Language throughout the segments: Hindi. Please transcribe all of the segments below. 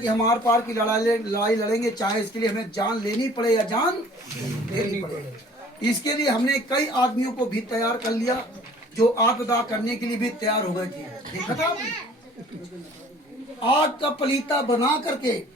कि हम आर पार की लड़ाई लड़ेंगे, चाहे इसके लिए हमें जान लेनी पड़े या जान लेनी पड़े। इसके लिए हमने कई आदमियों को भी तैयार कर लिया जो आत्मदाह करने के लिए भी तैयार हो गए थे। देखा था आग का पलीता बना करके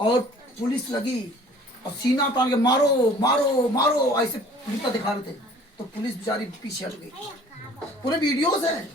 और पुलिस लगी और सीना तान के मारो मारो मारो ऐसे पलीता दिखा रहे थे, तो पुलिस बेचारी पीछे हट गई। पूरे वीडियोस है,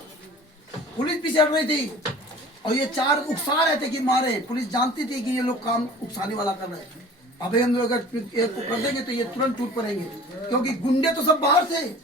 पुलिस पीछे हट रही थी और ये चार उकसा रहे थे कि मारे। पुलिस जानती थी कि ये लोग काम उकसाने वाला कर रहे हैं। अबे हम लोग अगर एक को कर देंगे तो ये तुरंत टूट पड़ेंगे, क्योंकि गुंडे तो सब बाहर थे।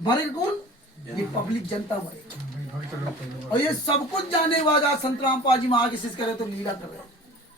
मरेगा कौन? ये पब्लिक जनता मरेगी। और ये सब कुछ जाने वाला संत रामपाल जी वहां किसी करे तो लीला कर रहे हैं,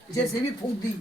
जैसे भी फूंक दी।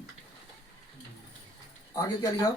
आगे क्या लिखा?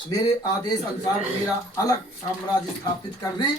मेरे आदेश अनुसार मेरा अलग साम्राज्य स्थापित करने,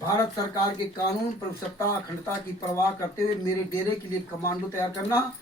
भारत सरकार के कानून प्रभुसत्ता अखंडता की परवाह करते हुए मेरे डेरे के लिए कमांडो तैयार करना,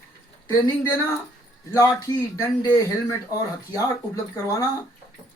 ट्रेनिंग देना, लाठी डंडे हेलमेट और हथियार उपलब्ध करवाना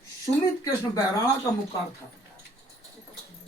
सुमित कृष्ण बहराणा का मुख्य कार्य था।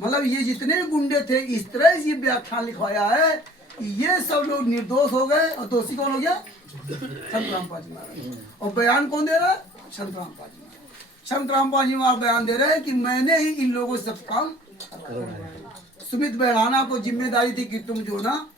मतलब ये जितने गुंडे थे इस तरह से व्याख्यान लिखवाया है कि ये सब लोग निर्दोष हो गए और दोषी कौन हो गया? संत रामपाल जी महाराज। और बयान कौन दे रहा है? संत रामपाल जी महाराज। संत रामपाल जी महाराज बयान दे रहे हैं कि मैंने ही इन लोगों से सब काम करवाया। सुमित बहराणा को जिम्मेदारी थी कि तुम जो ना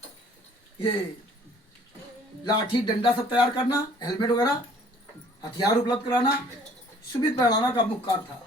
ये लाठी डंडा सब तैयार करना, हेलमेट वगैरह हथियार उपलब्ध कराना सुमित बहराणा का मुख्य कार्य था।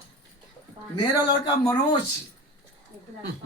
मेरा लड़का मनोज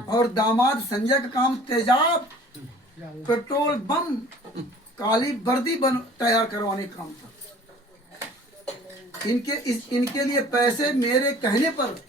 और दामाद संजय का काम तेजाब, पेट्रोल बम, काली वर्दी तैयार करवाने का काम था। इनके लिए पैसे मेरे कहने पर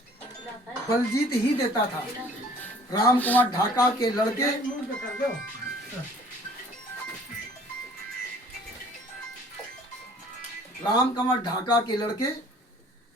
बलजीत ही देता था। राम कुमार ढाका के लड़के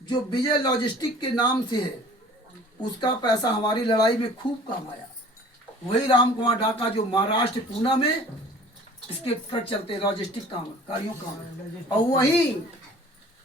जो विजय लॉजिस्टिक के नाम से है, उसका पैसा हमारी लड़ाई में खूब काम आया। वही राम कुमार ढाका जो महाराष्ट्र पूना में इसके ट्रक चलते लॉजिस्टिक कार्यों काम, और वही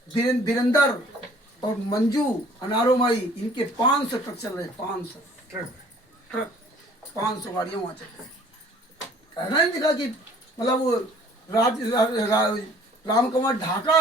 वीरेंद्र और मंजू अनारोमाई इनके 500 ट्रक चल रहे, 500 ट्रक 500 गाड़ियाँ वहाँ चल रही। कहना ही दिखा कि मतलब वो राम कुमार ढाका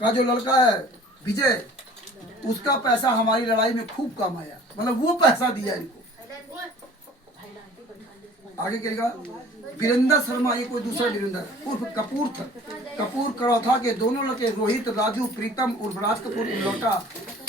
का जो लड़का है विजय, उसका पैसा हमारी लड़ाई में खूब काम आया। मतलब वो पैसा दिया इनको। आगे क्या? वीरेंद्र शर्मा, ये कोई दूसरा वीरेंद्र उर्फ कपूर था। कपूर करौथा के दोनों लड़के रोहित राजू प्रीतम उर्फ राज कपूर लौटा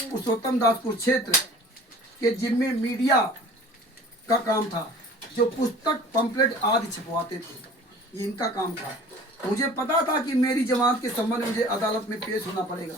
पुरुषोत्तम दास कुरुक्षेत्र के जिम्मे मीडिया का काम था, जो पुस्तक पंपलेट आदि छपवाते थे। ये इनका काम था। मुझे पता था कि मेरी जमानत के संबंध में मुझे अदालत में पेश होना पड़ेगा,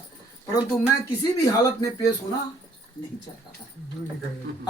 परंतु मैं किसी भी हालत में पेश होना नहीं चाहता था।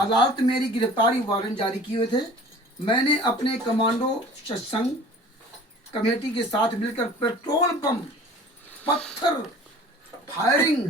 अदालत मेरी गिरफ्तारी वारंट जारी किए हुए थे। मैंने अपने कमांडो सत्संग कमेटी के साथ मिलकर पेट्रोल बम, पत्थर, फायरिंग,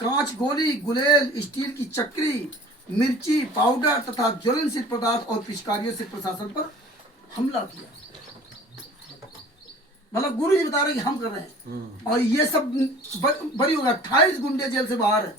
कांच गोली, गुलेल, स्टील की चक्री, मिर्ची पाउडर तथा ज्वलनशील पदार्थ और पिचकारियों से प्रशासन पर हमला किया। मतलब गुरु जी बता रहे कि हम कर रहे हैं, और ये सब बरी होगा। 28 गुंडे जेल से बाहर है।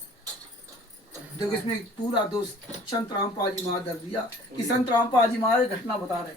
देखो इसमें पूरा दोष संत रामपाल जी महाराज दर्ज दिया कि संत रामपाल जी महाराज घटना बता रहे।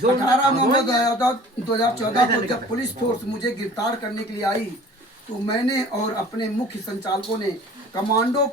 18 नवंबर 2014 को जब पुलिस फोर्स मुझे गिरफ्तार करने के लिए आई, तो मैंने और अपने मुख्य संचालकों ने कमांडो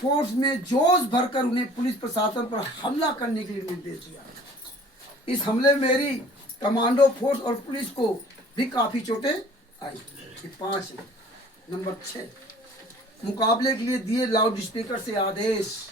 फोर्स में जोश भरकर उन्हें पुलिस प्रशासन पर हमला करने के लिए निर्देश दिया। इस हमले में मेरी कमांडो फोर्स और पुलिस को भी काफी चोटें आई। 5 नंबर 6 मुकाबले के लिए दिए लाउड स्पीकर से आदेश।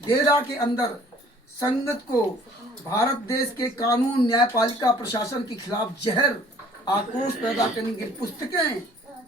डेरा के अंदर संगत को भारत देश के कानून न्यायपालिका प्रशासन के खिलाफ जहर आक्रोश पैदा करने की पुस्तकें,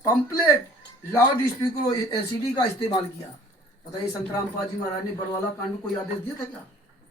पंपलेट, लाउड स्पीकर और एलसीडी का इस्तेमाल किया। बताइए संत रामपाल जी महाराज ने बड़वाला कांड में कोई आदेश दिया था क्या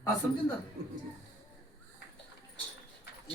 आश्रम के अंदर?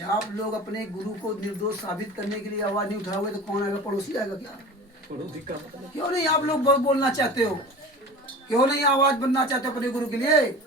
आप लोग अपने गुरु को निर्दोष साबित करने के लिए आवाज नहीं उठाओगे तो कौन आएगा? पड़ोसी आएगा क्या? पड़ोसी का मतलब क्यों नहीं आप लोग बोलना चाहते हो? क्यों नहीं आवाज बनना चाहते अपने गुरु के लिए?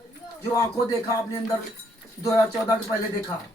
जो आंखों देखा आपने अंदर 2014 के पहले देखा।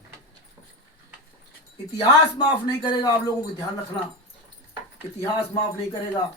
इतिहास माफ नहीं करेगा, आप लोगों को ध्यान रखना। इतिहास माफ नहीं करेगा।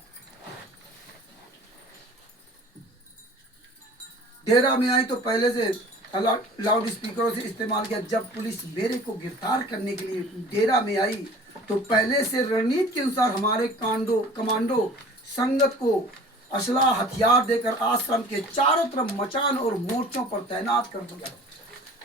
डेरा में आई तो पहले से लाउड स्पीकरों से इस्तेमाल किया। जब पुलिस मेरे को गिरफ्तार करने के लिए डेरा में आई तो पहले से रणनीति के अनुसार हमारे कमांडो संगत को असला हथियार देकर आश्रम के चारों तरफ मचान और मोर्चों पर तैनात कर दिया।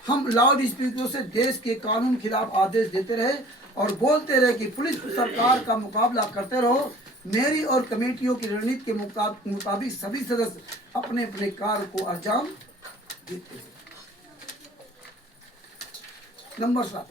हम लाउड स्पीकरों से देश के कानून खिलाफ आदेश देते रहे और बोलते रहे कि पुलिस सरकार का मुकाबला करते रहो। मेरी और कमेटियों की रणनीति के मुताबिक सभी सदस्य अपने अपने कार्य को अंजाम देते रहे। नंबर 7,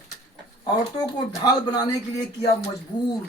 औरतों को ढाल बनाने के लिए किया मजबूर।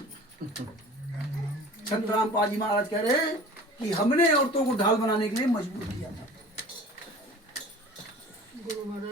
संत रामपाल जी महाराज कह रहे हैं कि हमने औरतों को ढाल बनाने के लिए मजबूर किया था।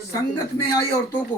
संगत में आई औरतों को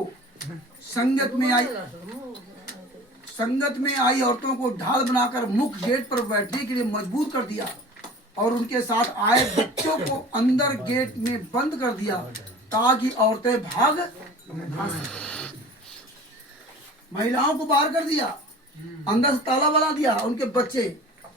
औरतों को ढाल बनाकर मुख्य गेट पर बैठने के लिए मजबूर कर दिया और उनके साथ आए बच्चों को अंदर गेट में बंद कर दिया ताकि औरतें भाग ना सकें। महिलाओं को बाहर कर दिया, अंदर से ताला बना दिया। उनके बच्चे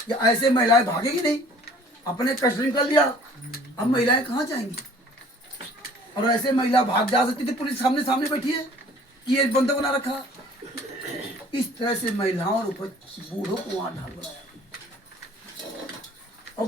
या ऐसे महिलाएं भागेगी नहीं, अपने कष्ट निकल लिया। अब महिलाएं कहाँ जाएंगी? और ऐसे महिला भाग जा सकती थी, पुलिस सामने सामने बैठी है कि ये बंदा बना रखा। इस तरह से महिलाओं और बूढ़ों को वहां ढाल बनाया। और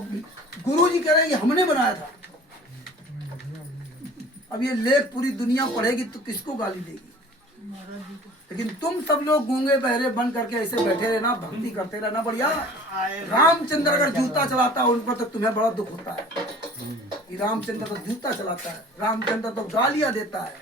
गुरु जी कह रहे हैं कि हमने बनाया था। अब ये लेख पूरी दुनिया पढ़ेगी तो किसको गाली देगी? लेकिन तुम सब लोग गूंगे बहरे बन करके ऐसे बैठे रहना, भक्ति करते रहना। बढ़िया। रामचंद्र अगर जूता चलाता है उन पर तो तुम्हें बड़ा दुख होता है कि रामचंद्र तो जूता चलाता है, रामचंद्र तो गालियां देता है।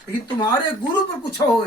लेकिन तुम्हारे गुरु पर कुछ हो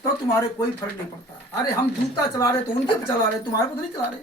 तो तुम्हारे कोई फर्क नहीं पड़ता। अरे हम जूता चला रहे तो उनके पे चला रहे, तुम्हारे पे तो नहीं चला रहे।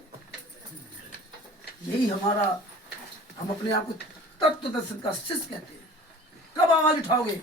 यही हमारा, हम अपने आप को तत्व दर्शन का शिष्य कहते हैं। कब आवाज उठाओगे?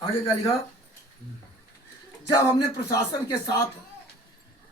आगे क्या लिखा? जब हमने प्रशासन के साथ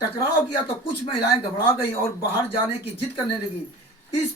टकराव किया तो कुछ महिलाएं घबरा गई और बाहर जाने की जिद करने लगी। इस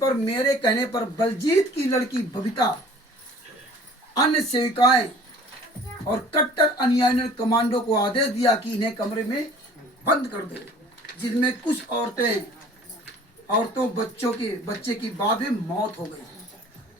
पर मेरे कहने पर बलजीत की लड़की बबीता, अन्य सेविकाएं और कट्टर अनुयायियों ने कमांडो को आदेश दिया कि इन्हें कमरे में बंद कर दे, जिसमें कुछ औरतों बच्चे की बाद में मौत हो गई।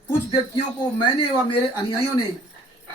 कुछ व्यक्तियों को मैंने व मेरे अनुयायियों ने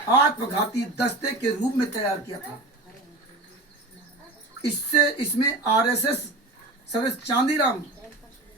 आत्मघाती दस्ते के रूप में तैयार किया था। इसमें आरएसएस सदस्य चांदीराम,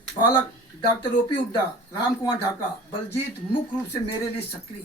बालक डॉक्टर ओपी हुड्डा, राम कुमार ढाका, बलजीत मुख्य रूप से मेरे लिए सक्रिय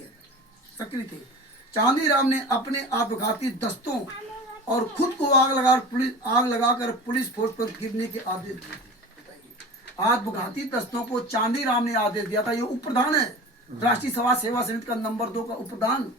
थे। चांदीराम ने अपने आत्मघाती दस्तों और खुद को आग लगाकर पुलिस फोर्स पर गिरने के आदेश दिए। आत्मघाती दस्तों को चांदीराम ने आदेश दिया था। ये उप प्रधान है, राष्ट्रीय समाज सेवा समिति का नंबर 2 का उप प्रधान।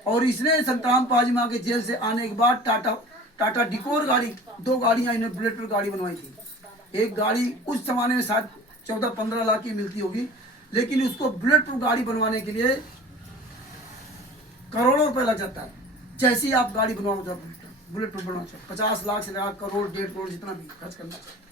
और इसने संत रामपाल जी के जेल से आने के बाद टाटा डिकोर गाड़ी, 2 गाड़ियां इन्हें बुलेट प्रूफ गाड़ी बनवाई थी। एक गाड़ी उस जमाने में शायद 14-15 लाख की मिलती होगी, लेकिन उसको बुलेट प्रूफ गाड़ी बनवाने के लिए करोड़ों रुपए लग जाता है। जैसी आप गाड़ी बनवाओ, बुलेट प्रूफ बनवाओ, 50 लाख से लगा करोड़, 1.5 करोड़ जितना भी खर्च करना चाहिए।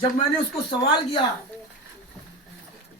जब मैंने उसको सवाल किया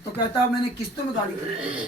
तो कहता मैंने किस्तों में गाड़ी खरीदी,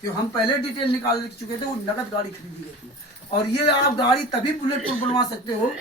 क्यों हम पहले डिटेल निकाल चुके थे, वो नगद गाड़ी खरीदी गई थी। और ये आप गाड़ी तभी बुलेट प्रूफ बनवा सकते हो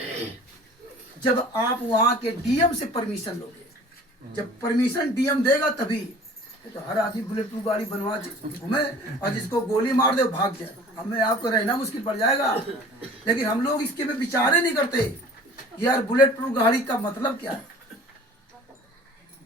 जब आप वहां के डीएम से परमिशन लोगे। जब परमिशन डीएम देगा तभी। तो हर आदमी बुलेट प्रूफ गाड़ी बनवा घूमे और जिसको गोली मार दे भाग जाए, हमें आपको रहना मुश्किल पड़ जाएगा। लेकिन हम लोग इसके में विचार ही नहीं करते यार बुलेट प्रूफ गाड़ी का मतलब क्या है,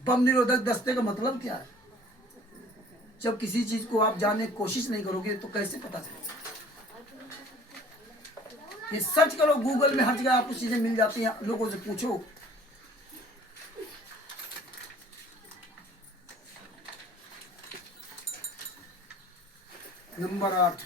बम निरोधक दस्ते का मतलब क्या है। जब किसी चीज को आप जानने की कोशिश नहीं करोगे तो कैसे पता चलेगा। ये सर्च करो गूगल में, हर जगह आपको चीजें मिल जाती हैं, लोगों से पूछो। नंबर 8,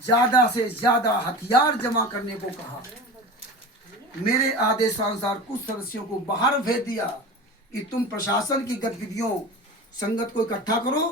ज्यादा से ज्यादा हथियार जमा करने को कहा। मेरे आदेशानुसार कुछ सदस्यों को बाहर भेज दिया कि तुम प्रशासन की गतिविधियों संगत को इकट्ठा करो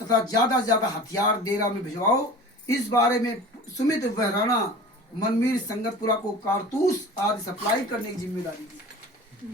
तथा ज्यादा से ज्यादा हथियार डेरा में भिजवाओ। इस बारे में सुमित वहराना मनमीर संगतपुरा को कारतूस आदि सप्लाई करने की जिम्मेदारी दी।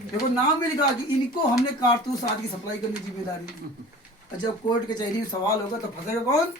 देखो नाम में लिखा कि इनको हमने कारतूस आदि की सप्लाई करने की जिम्मेदारी दी। जब कोर्ट कचहरी में सवाल होगा तो फंसेगा कौन?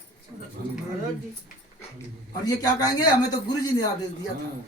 और ये क्या कहेंगे, हमें तो गुरुजी ने आदेश दिया था।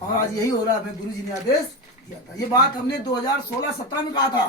और आज यही हो रहा है, हमें गुरुजी ने आदेश दिया था। ये बात हमने 2016-17 में कहा था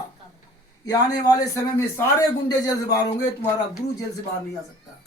कि आने वाले समय में सारे गुंडे जेल से बाहर होंगे, तुम्हारा गुरु जेल से बाहर नहीं आ सकता।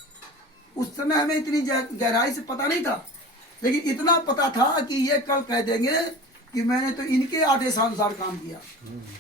उस समय हमें इतनी गहराई से पता नहीं था, लेकिन इतना पता था कि ये कल कह देंगे कि मैंने तो इनके आदेशानुसार काम किया।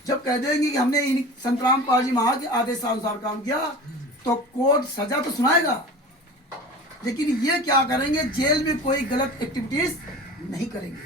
जब कह देंगे कि हमने इन संतराम पाल जी महा के आदेशानुसार काम किया, तो कोर्ट सजा तो सुनाएगा, लेकिन ये क्या करेंगे, जेल में कोई गलत एक्टिविटीज नहीं करेंगे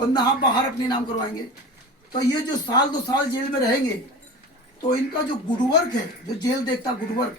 और ना बाहर अपने नाम करवाएंगे। तो ये जो 1-2 साल जेल में रहेंगे, तो इनका जो गुडवर्क है, जो जेल देखता गुडवर्क,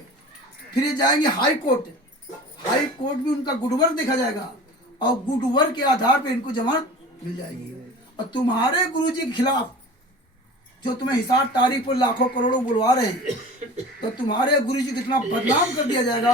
फिर ये जाएंगे हाई कोर्ट, हाई कोर्ट में उनका गुडवर्क देखा जाएगा और गुडवर्क के आधार पर इनको जमानत मिल जाएगी। और तुम्हारे गुरुजी के खिलाफ जो तुम्हें हिसार तारीख पर लाखों करोड़ों बुलवा रहे हैं, तो तुम्हारे गुरुजी को इतना बदनाम कर दिया जाएगा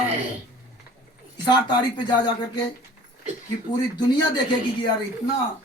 हिसार तारीख पे जा करके कि पूरी दुनिया देखेगी कि यार इतना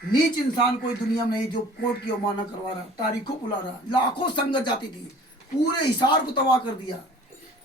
नीच इंसान कोई दुनिया में नहीं जो कोर्ट की अवमानना करवा रहा, तारीखों बुला रहा। लाखों संगत जाती थी, पूरे हिसार को तबाह कर दिया।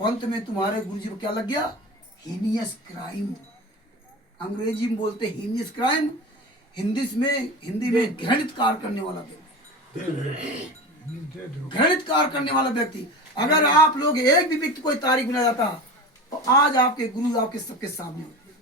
अंत में तुम्हारे गुरुजी को क्या लग गया, हीनियस क्राइम। अंग्रेजी में बोलते हीनियस क्राइम, हिंदी में घृणित कार्य करने वाला व्यक्ति, घृणित कार्य करने वाला व्यक्ति। अगर आप लोग एक भी व्यक्ति कोई तारीख बना जाता, तो आज आपके गुरु आपके सबके सामने होते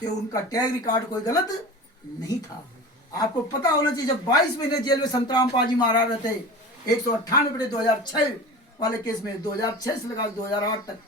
कि उनका टैग रिकॉर्ड कोई गलत नहीं था। आपको पता होना चाहिए, जब 22 महीने जेल में संतराम पाल जी महाराज रहते, 198/2006 वाले केस में 2006 से लगा 2008 तक,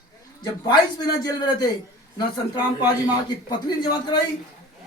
जब 22 महीना जेल में रहते, न संतराम पाल जी महाराज की पत्नी ने जमानत कराई,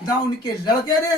ना उनके लड़के ने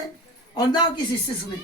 और ना किसी शिष्य ने।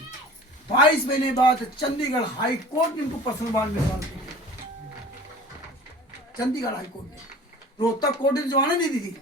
22 महीने बाद चंडीगढ़ हाई कोर्ट ने उनको पर्सनल बॉन्ड में दिया। चंडीगढ़ हाई कोर्ट ने, रोहतक कोर्ट ने जमानत नहीं दी थी।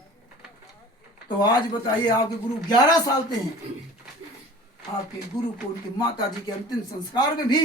तो आज बताइए, आपके गुरु 11 साल के हैं, आपके गुरु को उनके माता जी के अंतिम संस्कार में भी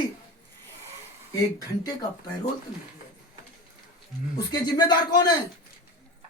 1 घंटे का पैरोल तो नहीं दिया। उसके जिम्मेदार कौन है,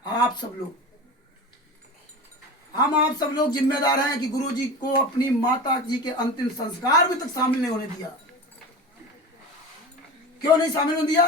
आप सब लोग। हम आप सब लोग जिम्मेदार हैं कि गुरुजी को अपनी माता जी के अंतिम संस्कार में तक शामिल नहीं होने दिया। क्यों नहीं शामिल होने दिया,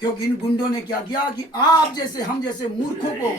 क्योंकि इन गुंडों ने क्या किया कि आप जैसे हम जैसे मूर्खों को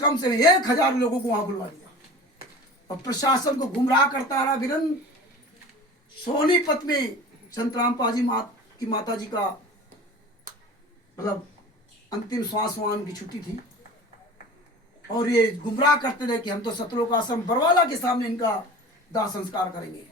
कम से कम 1000 लोगों को वहां बुलवा दिया और प्रशासन को गुमराह करता रहा। वीरन सोनीपत में संतराम पाजी की माता जी का मतलब अंतिम श्वास वहां उनकी छुट्टी थी, और ये गुमराह करते रहे कि हम तो सतलोक आश्रम बरवाला के सामने इनका दाह संस्कार करेंगे,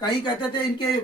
कहीं कहते थे इनके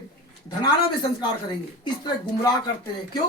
धनाना में संस्कार करेंगे। इस तरह गुमराह करते रहे। क्यों,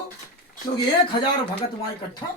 क्योंकि 1000 भगत वहां इकट्ठा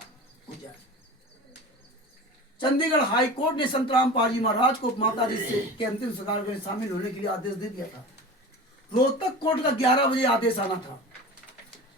हो जाए। चंडीगढ़ हाई कोर्ट ने संतराम पाल जी महाराज को माता जी से के अंतिम संस्कार में शामिल होने के लिए आदेश दे दिया था। रोहतक कोर्ट का 11 बजे आदेश आना था,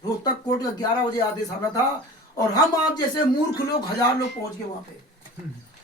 रोहतक कोर्ट का 11 बजे आदेश आना था, और हम आप जैसे मूर्ख लोग 1000 लोग पहुंच गए वहां पे।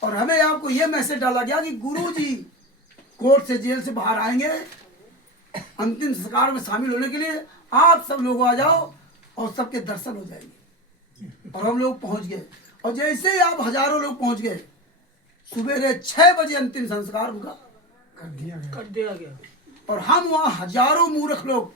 और हमें आपको यह मैसेज डाला गया कि गुरुजी कोर्ट से जेल से बाहर आएंगे अंतिम संस्कार में शामिल होने के लिए, आप सब लोग आ जाओ और सबके दर्शन हो जाएंगे। और हम लोग पहुंच गए, और जैसे ही आप हजारों लोग पहुंच गए, सुबह 6 बजे अंतिम संस्कार उनका कर दिया गया। और हम वहां हजारों मूर्ख लोग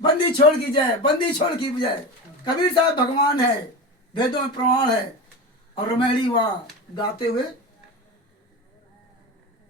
बंदी छोड़ की जाए, बंदी छोड़ की जाए, कबीर साहब भगवान है, वेदों में प्रमाण है, और रमेली वहां गाते हुए।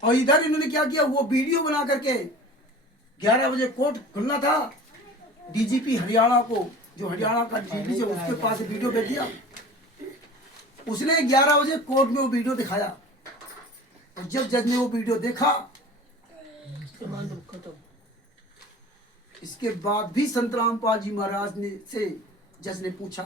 और इधर इन्होंने क्या किया, वो वीडियो बना करके 11 बजे कोर्ट खुलना था, डीजीपी हरियाणा को, जो हरियाणा का डीजीपी है उसके पास वीडियो भेज दिया। उसने 11 बजे कोर्ट में वो वीडियो दिखाया, और जब जज ने वो वीडियो देखा, इसके बाद भी संतराम पाल जी महाराज ने से जज ने पूछा,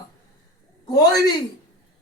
कोई भी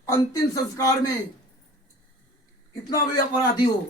अंतिम संस्कार में कितना भी अपराधी हो,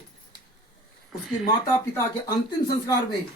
उसकी माता पिता के अंतिम संस्कार में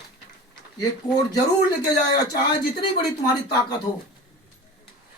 ये कोर्ट जरूर लेके जाएगा, चाहे जितनी बड़ी तुम्हारी ताकत हो।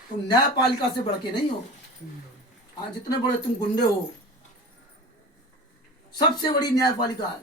तुम न्यायपालिका से बढ़ के नहीं हो, आज जितने बड़े तुम गुंडे हो, सबसे बड़ी न्यायपालिका है।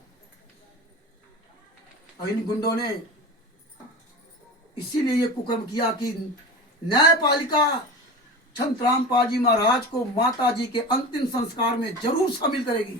और इन गुंडों ने इसीलिए ये कुकर्म किया कि न्यायपालिका संतराम पाल जी महाराज को माता जी के अंतिम संस्कार में जरूर शामिल करेगी।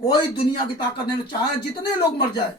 कोई दुनिया की ताकत नहीं, चाहे जितने लोग मर जाए,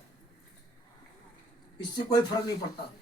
इससे कोई फर्क नहीं पड़ता।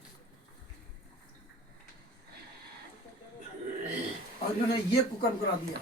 और इन्होंने ये कुकर्म करा दिया।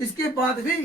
इसके बाद भी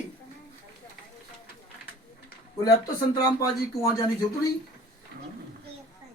बोले अब तो संतराम पाजी को वहां जाने की जरूरत नहीं।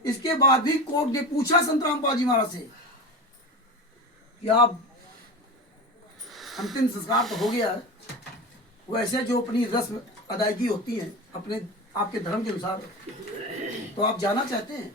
इसके बाद भी कोर्ट ने पूछा संतराम पाजी महाराज से कि आप अंतिम संस्कार तो हो गया है, वैसे जो अपनी रस्म अदायगी होती है अपने आपके धर्म के अनुसार, तो आप जाना चाहते हैं?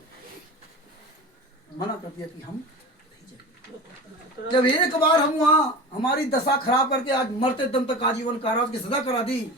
मना कर दिया कि हम नहीं जाएंगे। जब एक बार हम वहाँ हमारी दशा खराब करके आज मरते दम तक आजीवन कारावास की सजा करा दी,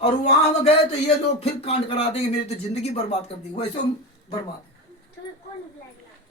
और वहां हम गए तो ये लोग फिर कांड करा देंगे, मेरी तो जिंदगी बर्बाद कर दी, वैसे हम बर्बाद।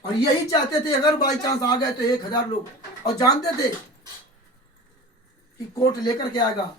और यही चाहते थे अगर बाई चांस आ गए तो 1000 लोग, और जानते थे कि कोर्ट लेकर के आएगा।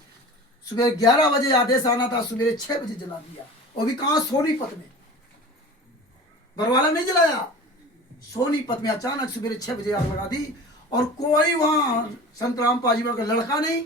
सुबह 11 बजे आदेश आना था, सुबह 6 बजे जला दिया, और भी कहाँ सोनीपत में, बरवाला नहीं जलाया, सोनीपत में अचानक सुबह 6 बजे आग लगा दी। और कोई वहाँ संतराम पाजी माँ का लड़का नहीं,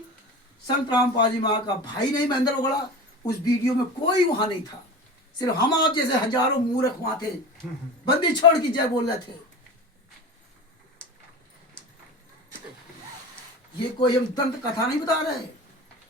संतराम पाजी माँ का भाई नहीं महेंद्र ओगड़ा, उस वीडियो में कोई वहां नहीं था। सिर्फ हम आप जैसे हजारों मूर्ख वहां थे, बंदी छोड़ की जय बोल रहे थे। ये कोई हम दंत कथा नहीं बता रहे,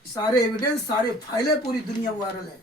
सारे एविडेंस, सारे फाइलें पूरी दुनिया में वायरल है।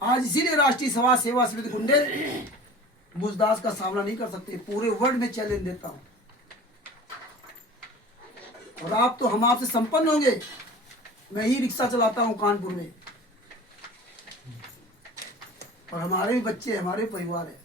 आज इसीलिए राष्ट्रीय समाज सेवा समिति गुंडे मुजदास का सामना नहीं कर सकते। पूरे वर्ल्ड में चैलेंज देता हूं, और आप तो हम आपसे संपन्न होंगे। मैं ही रिक्शा चलाता हूं कानपुर में, और हमारे भी बच्चे, हमारे परिवार है।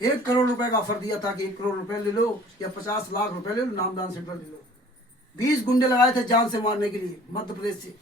1 करोड़ रुपए का ऑफर दिया था कि 1 करोड़ रुपए ले लो या 50 लाख रुपए ले लो, नामदान सेंटर ले लो। 20 गुंडे लगाए थे जान से मारने के लिए मध्य प्रदेश से।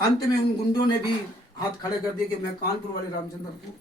अंत में उन गुंडों ने भी हाथ खड़े कर दिए कि मैं कानपुर वाले रामचंद्र को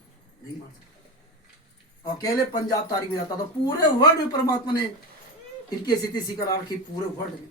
नहीं मार सकता। अकेले पंजाब तारीख में जाता था। पूरे वर्ल्ड में परमात्मा ने इनकी स्थिति करा रखी, पूरे वर्ल्ड में।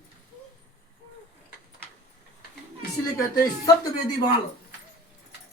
इसीलिए कहते हैं शब्द वेदी बाण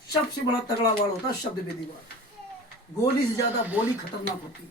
सबसे बड़ा तगड़ा बाण होता है, शब्द वेदी बाण। गोली से ज्यादा बोली खतरनाक होती है,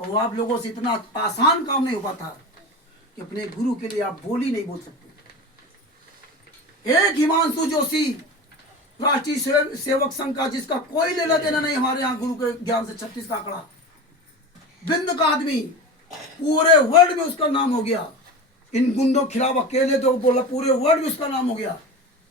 और आप लोगों से इतना आसान काम नहीं हो पाता कि अपने गुरु के लिए आप बोली नहीं बोल सकते। एक हिमांशु जोशी राष्ट्रीय सेवक संघ का, जिसका कोई लेना देना नहीं हमारे यहाँ गुरु के ज्ञान से, 36 का आंकड़ा, बिंद का आदमी, पूरे वर्ल्ड में उसका नाम हो गया। इन गुंडों के खिलाफ अकेले तो बोला, पूरे वर्ल्ड में उसका नाम हो गया।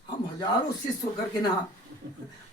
हम हजारों शिष्य होकर के ना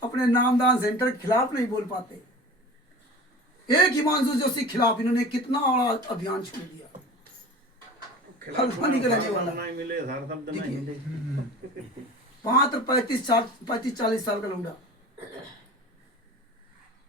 अपने नामदान सेंटर के खिलाफ नहीं बोल पाते। एक हिमांशु जोशी के खिलाफ इन्होंने कितना बड़ा अभियान छोड़ दिया। निकलने वाला 35-40 साल का लौंडा।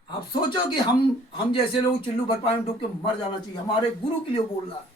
आप सोचो कि हम जैसे लोग चुल्लू भर पानी डूब के मर जाना चाहिए, हमारे गुरु के लिए बोल रहा है।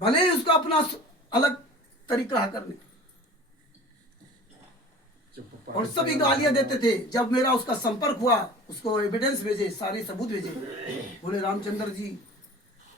भले ही उसका अपना अलग तरीका है करने, और सभी गालियां देते थे। जब मेरा उसका संपर्क हुआ, उसको एविडेंस भेजे, सारे सबूत भेजे, बोले रामचंद्र जी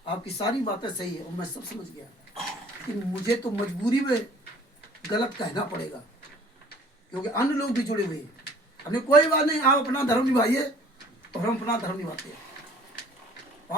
आपकी सारी बातें सही है, और मैं सब समझ गया कि मुझे तो मजबूरी में गलत कहना पड़ेगा, क्योंकि अन्य लोग भी जुड़े हुए हैं। हमें कोई बात नहीं, आप अपना धर्म निभाइए और हम अपना धर्म निभाते हैं।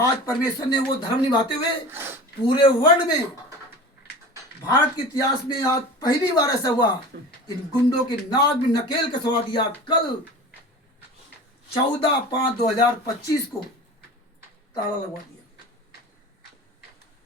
आज परमेश्वर ने वो धर्म निभाते हुए पूरे वर्ल्ड में, भारत के इतिहास में आज पहली बार ऐसा हुआ, इन गुंडों के नाक में नकेल कसवा दिया। कल 14/5/2025 को ताला लगवा दिया।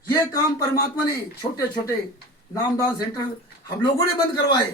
ये काम परमात्मा ने, छोटे छोटे नामदान सेंटर हम लोगों ने बंद करवाए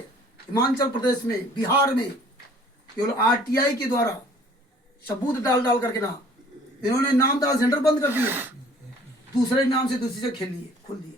हिमाचल प्रदेश में, बिहार में, केवल आरटीआई के द्वारा सबूत डाल करके ना, इन्होंने नामदान सेंटर बंद कर दिए, दूसरे नाम से दूसरी से खोल दिए।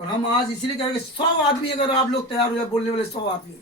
और हम आज इसीलिए कह रहे 100 आदमी अगर आप लोग तैयार हो जाए, बोलने वाले 100 आदमी,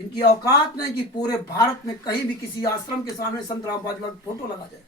इनकी औकात नहीं कि पूरे भारत में कहीं भी किसी आश्रम के सामने संत राम पाजी का फोटो लगा जाए।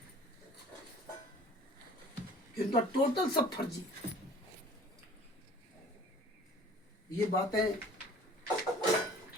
इनका टोटल सब फर्जी है। ये बातें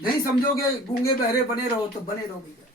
नहीं समझोगे, गूंगे बहरे बने रहो तो बने रहो भैया।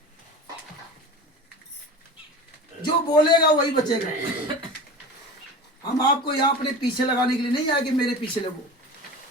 जो बोलेगा वही बचेगा। हम आपको यहाँ अपने पीछे लगाने के लिए नहीं आए कि मेरे पीछे लगो।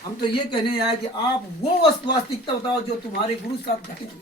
हम तो ये कहने आए कि आप वो वास्तविकता बताओ जो तुम्हारे गुरु साथ घटित हुई।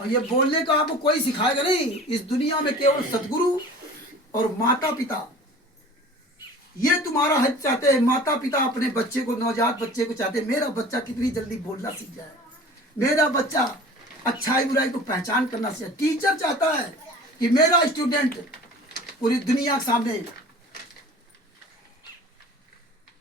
और ये बोलने का आपको कोई सिखाएगा नहीं। इस दुनिया में केवल सदगुरु और माता पिता ये तुम्हारा हित चाहते हैं। माता पिता अपने बच्चे को, नवजात बच्चे को चाहते हैं मेरा बच्चा कितनी जल्दी बोलना सीख जाए, मेरा बच्चा अच्छाई बुराई को पहचान करना सीखे। टीचर चाहता है कि मेरा स्टूडेंट पूरी दुनिया के सामने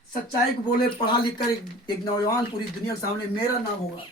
सच्चाई को बोले, पढ़ा लिख कर एक नौजवान पूरी दुनिया के सामने मेरा नाम होगा।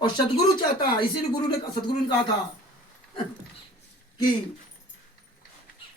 और सदगुरु चाहता है, इसीलिए सदगुरु ने कहा था कि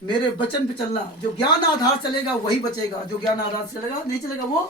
मेरे वचन पे चलना, जो ज्ञान आधार चलेगा वही बचेगा, जो ज्ञान आधार से चलेगा नहीं चलेगा वो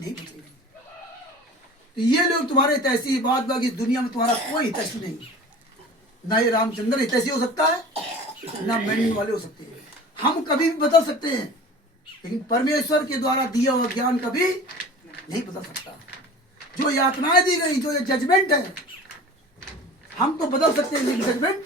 नहीं बचेगा। तो ये लोग तुम्हारे हितैषी, बात बाकी इस दुनिया में तुम्हारा कोई हितैषी नहीं, ना ये रामचंद्र हितैषी हो सकता है, ना मैनी वाले हो सकते हैं। हम कभी भी बदल सकते हैं, लेकिन परमेश्वर के द्वारा दिया हुआ ज्ञान कभी नहीं बदल सकता। जो यातनाएं दी गई, जो ये जजमेंट है, हम तो बदल सकते हैं लेकिन जजमेंट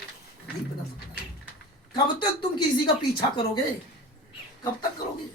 नहीं बदल सकता। कब तक तुम किसी का पीछा करोगे? कब तक करोगे?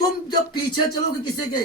तुम जब पीछे चलोगे, किसी के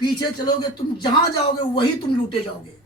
पीछे चलोगे, तुम जहां जाओगे वही तुम लूटे जाओगे।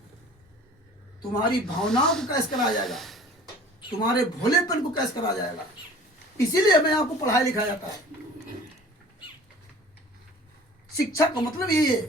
तुम्हारी भावनाओं को कैसे करा जाएगा, तुम्हारे भोलेपन को कैसे करा जाएगा। इसीलिए हमें आपको पढ़ाया लिखाया जाता है। शिक्षा का मतलब यही है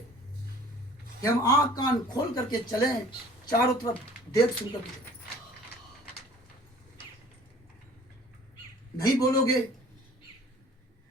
कि हम आंख कान खोल करके चलें, चारों तरफ देख सुन करके चलें। नहीं बोलोगे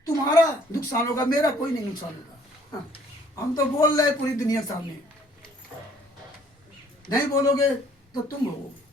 तुम्हारा नुकसान होगा, मेरा कोई नहीं नुकसान होगा। हाँ, हम तो बोल रहे पूरी दुनिया के सामने। नहीं बोलोगे तो तुम भोगोगे।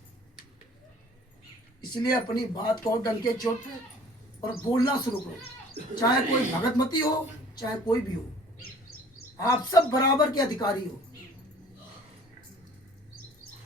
इसलिए अपनी बात को डंके चोट पे और बोलना शुरू करो। चाहे कोई भगतमती हो, चाहे कोई भी हो, आप सब बराबर के अधिकारी हो।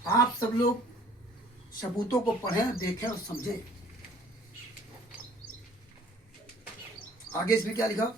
आप सब लोग सबूतों को पढ़ें, देखें और समझें। आगे इसमें क्या लिखा?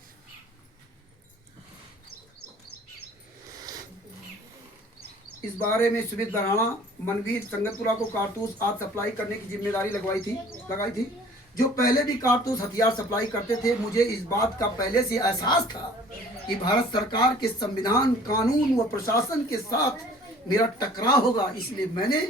इस बारे में सुमित बराना, मनवीर संगतपुरा को कारतूस आज सप्लाई करने की जिम्मेदारी लगाई थी। जो पहले भी कारतूस हथियार सप्लाई करते थे। मुझे इस बात का पहले से एहसास था कि भारत सरकार के संविधान, कानून व प्रशासन के साथ मेरा टकराव होगा। इसलिए मैंने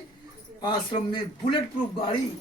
आश्रम में बुलेट प्रूफ गाड़ी,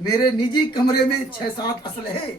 मेरे निजी कमरे में 6-7 असलहे,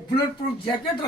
बुलेट प्रूफ जैकेट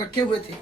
रखे हुए थे।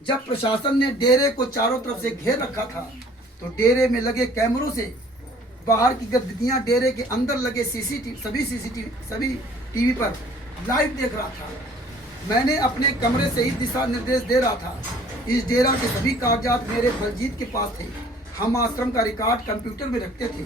जब प्रशासन ने डेरे को चारों तरफ से घेर रखा था तो डेरे में लगे कैमरों से बाहर की गतिविधियां, डेरे के अंदर लगे सभी टीवी पर लाइव देख रहा था। मैंने अपने कमरे से ही दिशा निर्देश दे रहा था। इस डेरा के सभी कागजात मेरे बलजीत के पास थे। हम आश्रम का रिकॉर्ड कंप्यूटर में रखते थे।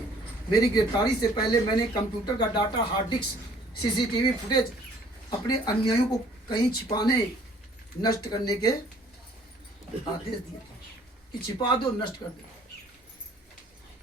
मेरी गिरफ्तारी से पहले मैंने कंप्यूटर का data, hard disk, CCTV footage अपने अनुयायियों को कहीं छिपाने, नष्ट करने के आदेश दिए कि छिपा दो, नष्ट कर दो।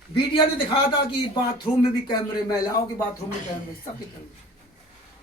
मीडिया ने दिखाया था कि बाथरूम में भी कैमरे, महिलाओं के बाथरूम में कैमरे, सब के कैमरे।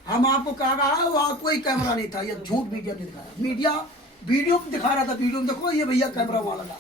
हम आपको कहा वहाँ कोई कैमरा नहीं था, यह झूठ मीडिया ने दिखाया। मीडिया वीडियो में दिखा रहा था, वीडियो में देखो ये भैया कैमरा वहाँ लगा।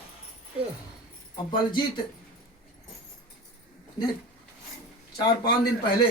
अब बलजीत ने 4-5 दिन पहले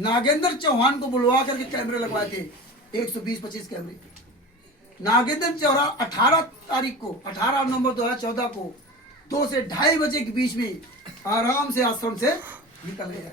नागेंद्र चौहान को बुलवा करके कैमरे लगवाए थे, 120-25 कैमरे। नागेंद्र चौहान 18 नवंबर 2014 को 2 से 2:30 बजे के बीच में आराम से आश्रम से निकल गए।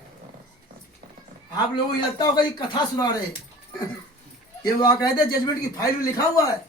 आप लोगों को लगता होगा ये कथा सुना रहे ये वाक़ायदे जजमेंट की फाइल में लिखा हुआ है।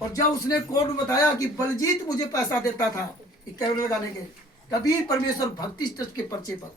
और जब उसने कोर्ट में बताया कि बलजीत मुझे पैसा देता था कैमरे लगाने के, कबीर परमेश्वर भक्ति ट्रस्ट के पर्चे पर,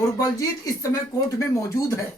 और बलजीत इस समय कोर्ट में मौजूद है,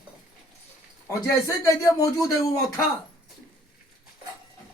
और जैसे कह दिया मौजूद है वो था।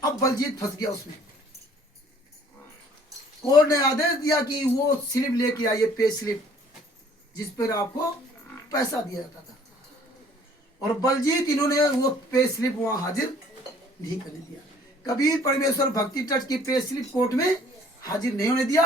अब बलजीत फंस गया उसमें। कोर्ट ने आदेश दिया कि वो स्लिप लेके आइए, पे स्लिप, जिस पर आपको पैसा दिया जाता था। और बलजीत इन्होंने वो पे स्लिप वहां हाजिर नहीं करने दिया। कबीर परमेश्वर भक्ति ट्रस्ट की पे स्लिप कोर्ट में हाजिर नहीं होने दिया,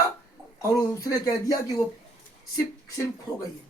और उसने कह दिया कि वो स्लिप खो गई है।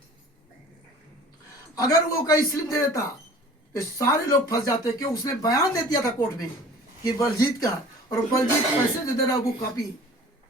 अगर वो कहीं स्लिप दे देता तो सारे लोग फंस जाते। क्यों? उसने बयान दे दिया था कोर्ट में कि बलजीत का, और बलजीत पैसे दे दे रहा वो कॉपी।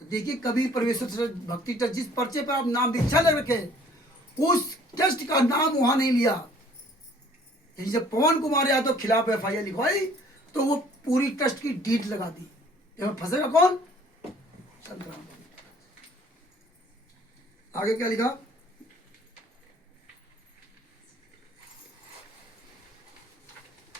देखिए, कबीर परमेश्वर भक्ति ट्रस्ट जिस पर्चे पर आप नाम दीक्षा लग रखे, उस ट्रस्ट का नाम वहां नहीं लिया। जब पवन कुमार यादव खिलाफ FIR लिखवाई तो वो पूरी ट्रस्ट की डीड लगा दी। फंसेगा कौन? संतराम। आगे क्या लिखा?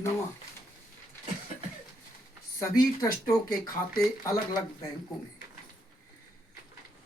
नवा, सभी ट्रस्टों के खाते अलग अलग बैंकों में।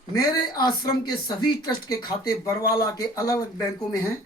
मेरे आश्रम के सभी ट्रस्ट के खाते बरवाला के अलग अलग बैंकों में हैं,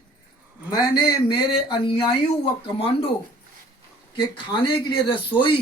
मैंने मेरे अनुयायियों व कमांडो के खाने के लिए रसोई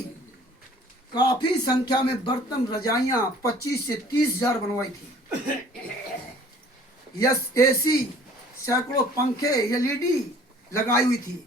काफी संख्या में बर्तन रजाइयां 25 से 30,000 बनवाई थी। यस एसी, सैकड़ों पंखे, एलईडी लगाई हुई थी।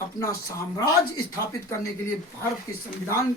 अपना साम्राज्य स्थापित करने के लिए भारत के संविधान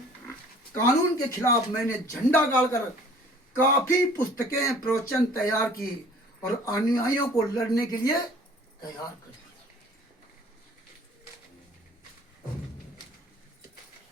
कानून के खिलाफ मैंने झंडा गाड़कर काफी पुस्तकें प्रवचन तैयार किए और अनुयायियों को लड़ने के लिए तैयार कर दिया।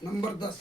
नंबर 10,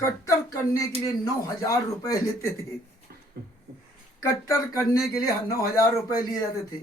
कट्टर करने के लिए 9,000 रुपए लेते थे। कट्टर करने के लिए 9,000 रुपए लिए जाते थे।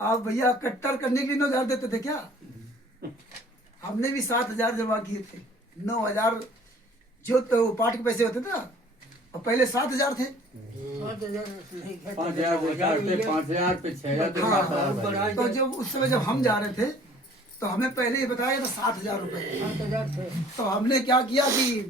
आप भैया कट्टर करने के लिए 9,000 देते थे क्या? हमने भी 7,000 जमा किए थे। 9,000 जो तो पाठ के पैसे होते थे ना, और पहले 7,000 थे। 5,000 पे 6,000। हाँ, तो जब उस समय जब हम जा रहे थे तो हमें पहले ही बताया था 7,000 रुपए। तो हमने क्या किया कि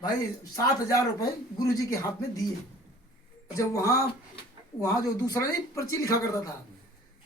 भाई 7,000 रुपए गुरुजी के हाथ में दिए। जब वहाँ जो दूसरा नहीं पर्ची लिखा करता था,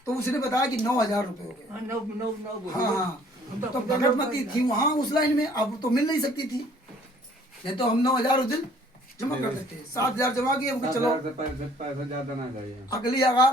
तो उसने बताया कि 9,000 रुपए हो गए। हाँ, तो भगतमती थी वहाँ उस लाइन में, अब तो मिल नहीं सकती थी, नहीं तो हम 9,000 उस दिन जमा कर देते। 7,000 जमा किए, हमको चलो पैसा ज्यादा ना चाहिए।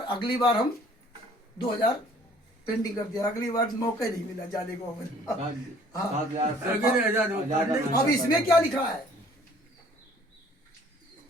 अगली बार हम 2,000 पेंडिंग कर दिया। अगली बार मौका नहीं मिला जाने को हमें। अब इसमें क्या लिखा है?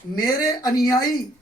मेरे अनुयायी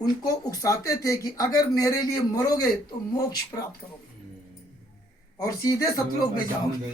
उनको उकसाते थे कि अगर मेरे लिए मरोगे तो मोक्ष प्राप्त करोगे और सीधे सतलोक में जाओगे,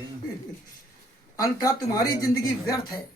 अन्यथा तुम्हारी जिंदगी व्यर्थ है।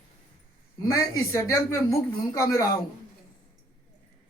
मैं इस षड्यंत्र में मुख्य भूमिका में रहा हूं।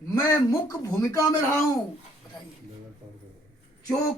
मैं मुख्य भूमिका में रहा हूं, जो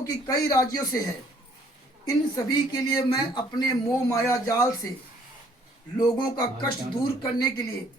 कि कई राज्यों से है। इन सभी के लिए मैं अपने मोह माया जाल से लोगों का कष्ट दूर करने के लिए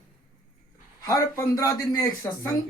हर 15 दिन में एक सत्संग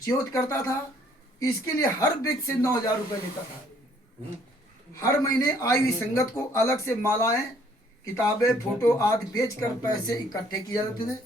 ज्योत करता था। इसके लिए हर व्यक्ति से 9,000 रुपए लेता था। हर महीने आई हुई संगत को अलग से मालाएं, किताबें, फोटो आदि बेचकर पैसे इकट्ठे किए जाते थे।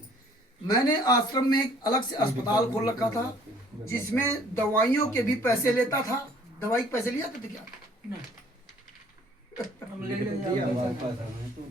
मैंने आश्रम में एक अलग से अस्पताल खोल रखा था, जिसमें दवाइयों के भी पैसे लेता था। दवाई के पैसे लिया थे क्या?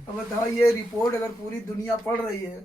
अब बताओ, ये रिपोर्ट अगर पूरी दुनिया पढ़ रही है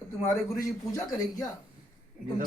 तो तुम्हारे गुरुजी पूजा करेगी क्या? तुम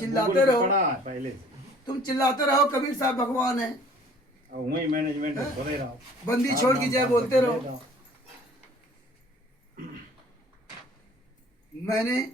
चिल्लाते रहो, कबीर साहब भगवान है, वही मैनेजमेंट करे रहो, बंदी छोड़ की जय बोलते रहो। मैंने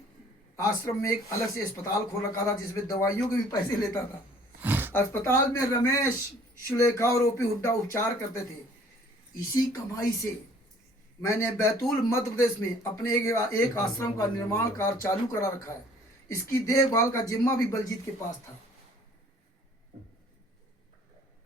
आश्रम में एक अलग से अस्पताल खोल रखा था, जिसमें दवाइयों के भी पैसे लेता था। अस्पताल में रमेश, सुलेखा और ओपी हुड्डा उपचार करते थे। इसी कमाई से मैंने बैतूल मध्य प्रदेश में अपने एक आश्रम का निर्माण कार्य चालू करा रखा है। इसकी देखभाल का जिम्मा भी बलजीत के पास था।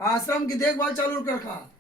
आश्रम की देखभाल चालू कर रखा।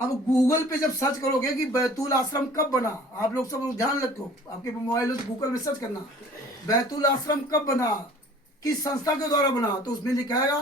अब गूगल पे जब सर्च करोगे कि बैतूल आश्रम कब बना, आप लोग सब ध्यान रखो, आपके मोबाइल से गूगल में सर्च करना, बैतूल आश्रम कब बना, किस संस्था के द्वारा बना, तो उसमें लिखाएगा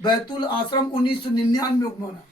बैतूल आश्रम 1999 में बना।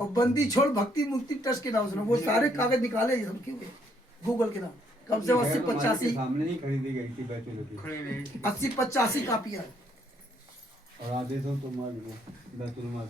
और बंदी छोड़ भक्ति मुक्ति ट्रस्ट के नाम से वो सारे कागज निकाले ये सब क्यों गूगल के नाम, कम से कम 80-85 सामने ही खरीदी गई थी बैतूल की, 80-85 कापियां। और आदेश हो तो बैतूल में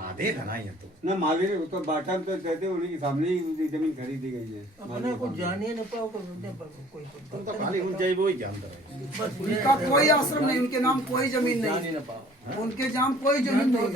आधे था ना ये तो ना महावीर तो बाटा तो कहते उन्हीं के सामने ही जमीन खरीदी गई है। अपने को जानिए न पाओ कोई तो खाली उन जाए वो ही जानता है। बस उनका कोई आश्रम नहीं, उनके नाम कोई जमीन नहीं, उनके नाम कोई जमीन नहीं।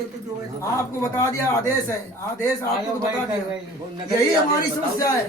आपको बता दिया आदेश है, आदेश आपको बता दिया। यही हमारी समस्या है,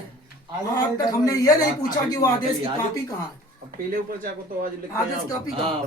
आज तक हमने ये नहीं पूछा कि वो आदेश की कॉपी कहाँ है। पहले ऊपर चाको तो आज लिख आदेश कॉपी कहाँ है?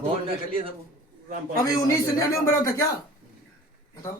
अभी अभी 1999 में बना था क्या बताओ?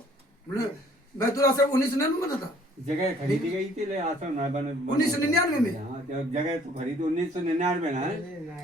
बैतूल आश्रम 1999 में बना था। जगह खरीदी गई थी ले आश्रम ना बने 1999 में। हाँ, जगह तो खरीदी 1999 में ना,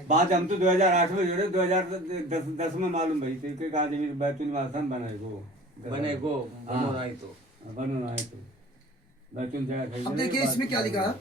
बाद हम तो 2008 में जोड़े, 2010 में मालूम भाई थे कि कहा जमीन बैतूल में आश्रम बनेगो तो बनो ना तो बैतूल जगह खरीदी। अब देखिए इसमें क्या लिखा है,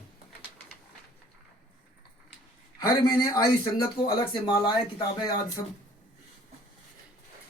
हर महीने आई संगत को अलग से मालाएं, किताबें आदि सब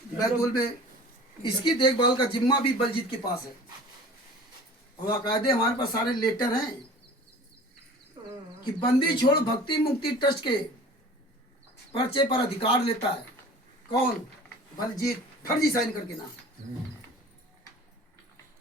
बैतूल में। इसकी देखभाल का जिम्मा भी बलजीत के पास है और बाकायदे हमारे पास सारे लेटर हैं कि बंदी छोड़ भक्ति मुक्ति ट्रस्ट के पर्चे पर अधिकार लेता है। कौन? बलजीत, फर्जी साइन करके नाम।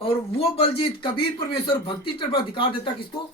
और वो बलजीत कबीर परमेश्वर भक्ति ट्रस्ट पर अधिकार देता किसको?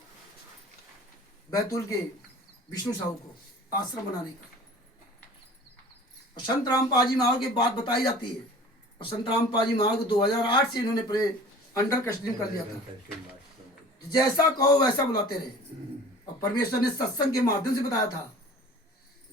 बैतूल के विष्णु साहू को आश्रम बनाने का। और संत रामपाल जी महाराज की बात बताई जाती है, और संत रामपाल जी महाराज को 2008 से इन्होंने अंडर कस्टडी कर लिया था। जैसा कहो वैसा बुलाते रहे। और परमेश्वर ने सत्संग के माध्यम से बताया था,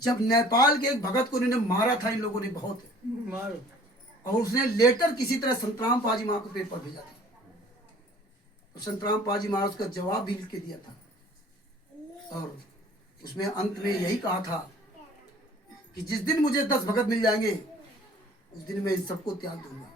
जब नेपाल के एक भगत को इन्होंने मारा था इन लोगों ने बहुत, मारो और उसने लेटर किसी तरह संत रामपाल जी महाराज को पेपर भेजा था, तो संत रामपाल जी महाराज का जवाब भी लिख के दिया था। और उसमें अंत में यही कहा था कि जिस दिन मुझे 10 भगत मिल जाएंगे उस दिन मैं इन सबको त्याग दूंगा।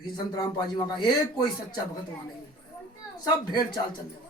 लेकिन संत रामपाल जी महाराज का एक कोई सच्चा भगत वहां नहीं मिल पाया, सब भेड़ चाल चलने वाले।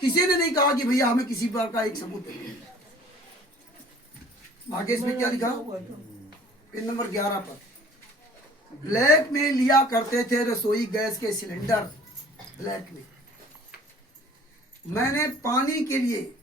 किसी ने नहीं कहा कि भैया हमें किसी बार का एक सबूत दे। आगे इसमें क्या लिखा? पिन नंबर 11 पर, ब्लैक में लिया करते थे रसोई गैस के सिलेंडर, ब्लैक में। मैंने पानी के लिए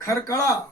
खरकड़ा,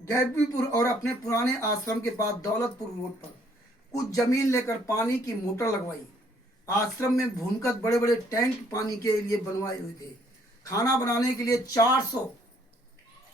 गैबीपुर और अपने पुराने आश्रम के पास दौलतपुर रोड पर कुछ जमीन लेकर पानी की मोटर लगवाई। आश्रम में भूमिगत बड़े बड़े टैंक पानी के लिए बनवाए हुए थे। खाना बनाने के लिए 400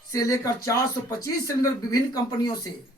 से लेकर 425 सिलेंडर विभिन्न कंपनियों से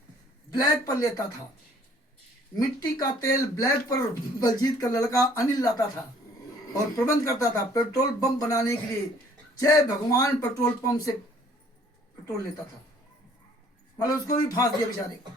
ब्लैक पर लेता था। मिट्टी का तेल ब्लैक पर बलजीत का लड़का अनिल लाता था और प्रबंध करता था। पेट्रोल पंप बनाने के लिए जय भगवान पेट्रोल पंप से पेट्रोल लेता था। मतलब उसको भी फांस दिया बेचारे को।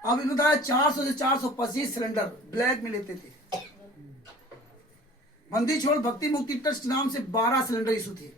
अब इन बताया 400 से 425 सिलेंडर ब्लैक में लेते थे। बंदी छोड़ भक्ति मुक्ति ट्रस्ट नाम से 12 सिलेंडर इशू थे,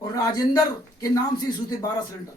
और राजेंद्र के नाम से इशू थे 12 सिलेंडर।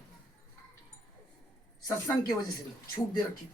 सत्संग की वजह से छूट दे रखी थी।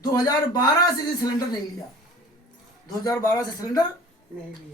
2012 से सिलेंडर नहीं लिया, 2012 से सिलेंडर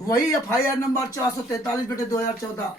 वही FIR नंबर 443/2014,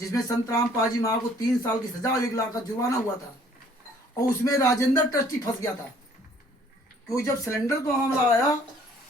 जिसमें संत रामपाल जी महाराज को 3 साल की सजा और 1 लाख का जुर्माना हुआ था। और उसमें राजेंद्र ट्रस्टी फंस गया था, क्योंकि जब सिलेंडर का मामला आया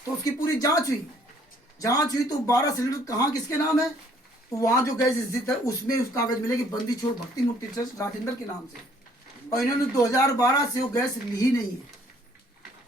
तो उसकी पूरी जांच हुई तो 12 सिलेंडर कहाँ किसके नाम है, तो वहाँ जो गैस स्थित है उसमें उस कागज मिले कि बंदी छोड़ भक्ति मुक्ति ट्रस्ट राजेंद्र के नाम से। और इन्होंने 2012 से वो गैस ली ही नहीं है,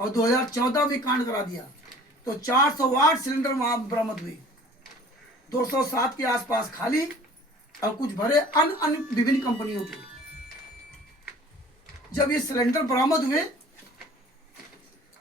और 2014 में कांड करा दिया। तो 408 सिलेंडर वहाँ बरामद हुए, 207 के आसपास खाली और कुछ भरे अन्य विभिन्न कंपनियों के। जब ये सिलेंडर बरामद हुए,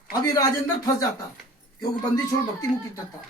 अब ये राजेंद्र फंस जाता, क्योंकि बंदी छोड़ भक्ति मुक्ति ट्रस्ट था।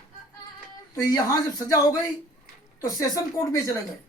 तो यहाँ जब सजा हो गई तो सेशन कोर्ट में चले गए,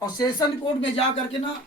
और सेशन कोर्ट में जा करके ना,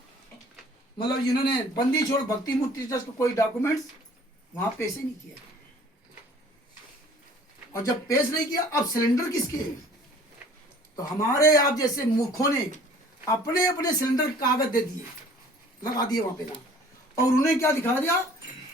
मतलब जिन्होंने बंदी छोड़ भक्ति मुक्ति ट्रस्ट को कोई डॉक्यूमेंट्स वहां पेश ही नहीं किया। और जब पेश नहीं किया, अब सिलेंडर किसके हैं? तो हमारे आप जैसे मूर्खों ने अपने अपने सिलेंडर कागज दे दिए, लगा दिए वहां पे ना, और उन्हें क्या दिखा दिया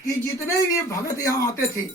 कि जितने भी भगत यहाँ आते थे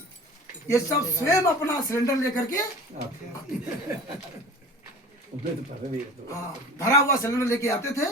ये सब स्वयं अपना सिलेंडर लेकर के भरा हुआ सिलेंडर लेके आते थे,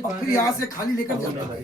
और फिर यहाँ से खाली लेकर जाते थे।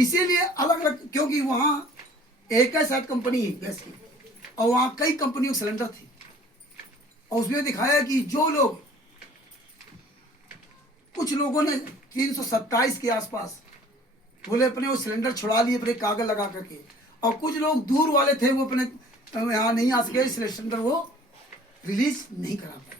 इसीलिए अलग अलग, क्योंकि वहाँ एक ही शायद कंपनी है गैस की, और वहाँ कई कंपनियों के सिलेंडर थी। और उसमें दिखाया कि जो लोग, कुछ लोगों ने 327 के आसपास बोले अपने वो सिलेंडर छुड़ा लिए अपने कागज लगा करके, और कुछ लोग दूर वाले थे वो अपने यहाँ नहीं आ सके, सिलेंडर वो रिलीज नहीं करा पाए।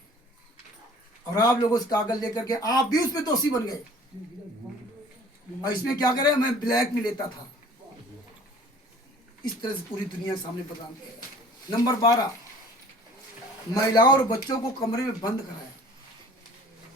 और आप लोग उस कागज लेकर के आप भी उसमें दोषी बन गए। और इसमें क्या करे, मैं ब्लैक में लेता था। इस तरह से पूरी दुनिया के सामने प्रदान किया। नंबर 12, महिलाओं और बच्चों को कमरे में बंद कराया।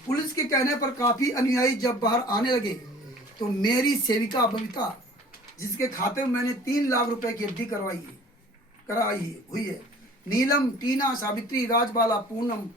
पुलिस के कहने पर काफी अनुयायी जब बाहर आने लगे तो मेरी सेविका बबीता, जिसके खाते में मैंने 3 लाख रुपए की FD कराई हुई है, नीलम, टीना, सावित्री, राजबाला, पूनम,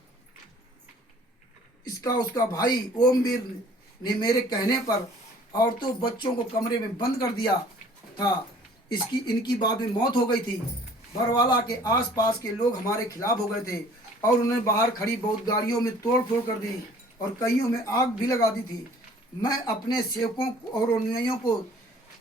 इसका उसका भाई ओमवीर ने मेरे कहने पर औरतों बच्चों को कमरे में बंद कर दिया था। इनकी बाद में मौत हो गई थी। बरवाला के आसपास के लोग हमारे खिलाफ हो गए थे और उन्होंने बाहर खड़ी बहुत गाड़ियों में तोड़ फोड़ कर दी और कईयों में आग भी लगा दी थी। मैं अपने सेवकों और अनुयायियों को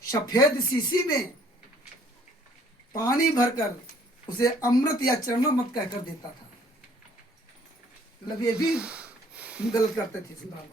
सफेद शीशी में पानी भरकर उसे अमृत या चरणामृत कहकर देता था। मतलब ये भी गलत करते थे सिंगार।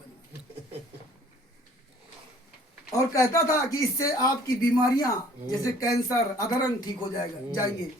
और कहता था कि इससे आपकी बीमारियां जैसे कैंसर, अधरंग ठीक हो जाएंगे।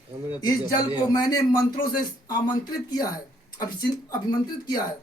इस जल को मैंने मंत्रों से आमंत्रित किया है, अभिमंत्रित किया है,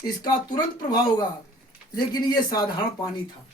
इसका तुरंत प्रभाव होगा। लेकिन ये साधारण पानी था।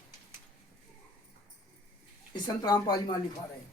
इस संत रामपाल जी महाराज लिखा रहे हैं।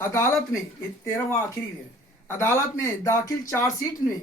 अदालत में, ये 13वां आखिरी है, अदालत में दाखिल चार्जशीट में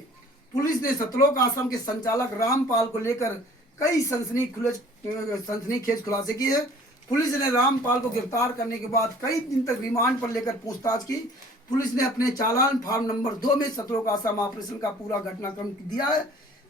पुलिस ने सतलोक आश्रम के संचालक रामपाल को लेकर कई सनसनीखेज खुलासे किए। पुलिस ने रामपाल को गिरफ्तार करने के बाद कई दिन तक रिमांड पर लेकर पूछताछ की। पुलिस ने अपने चालान फार्म नंबर 2 में सतलोक आश्रम ऑपरेशन का पूरा घटनाक्रम दिया है।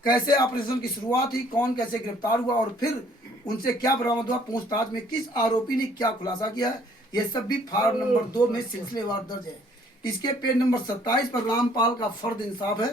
कैसे ऑपरेशन की शुरुआत हुई, कौन कैसे गिरफ्तार हुआ और फिर उनसे क्या बरामद हुआ, पूछताछ में किस आरोपी ने क्या खुलासा किया है, यह सब भी फार्म नंबर 2 में सिलसिलेवार दर्ज है। इसके पेज नंबर 27 पर रामपाल का फर्द इंसाफ है।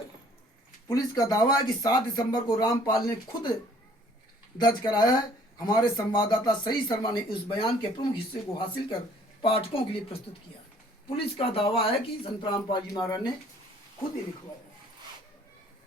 पुलिस का दावा है कि 7 दिसंबर को रामपाल ने खुद दर्ज कराया है। हमारे संवाददाता सई शर्मा ने उस बयान के प्रमुख हिस्से को हासिल कर पाठकों के लिए प्रस्तुत किया। पुलिस का दावा है कि संत रामपाल जी महाराज ने खुद ही लिखवाया।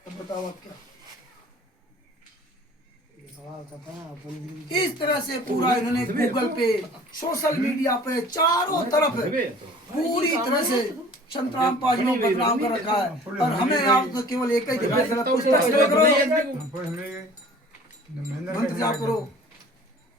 अब बताओ आप क्या। इस तरह से पूरा इन्होंने गूगल पे, सोशल मीडिया पे, चारों तरफ पूरी तरह से संत रामपाल जी को बदनाम कर रखा है। और हमें आप तो केवल एक ही दिखाई दे रहा, पूछताछ करो।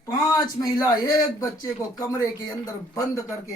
5 महिला एक बच्चे को कमरे के अंदर बंद करके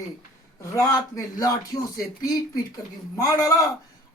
रात में लाठियों से पीट पीट करके मार डाला।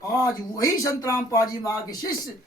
आज वही संत रामपाल जी महाराज के शिष्य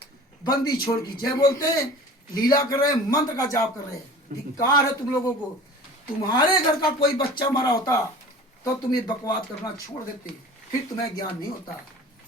बंदी छोड़ की जय बोलते हैं, लीला कर रहे हैं, मंत्र का जाप कर रहे हैं। धिक्कार है तुम लोगों को। तुम्हारे घर का कोई बच्चा मरा होता तो तुम ये बकवास करना छोड़ देते, फिर तुम्हें ज्ञान नहीं होता।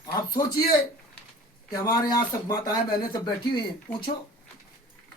आप सोचिए कि हमारे यहाँ सब माताएं बहनें सब बैठी हुई हैं, पूछो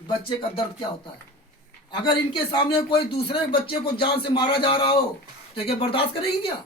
बच्चे का दर्द क्या होता है। अगर इनके सामने कोई दूसरे बच्चे को जान से मारा जा रहा हो तो क्या बर्दाश्त करेगी क्या?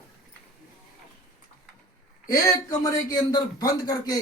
एक कमरे के अंदर बंद करके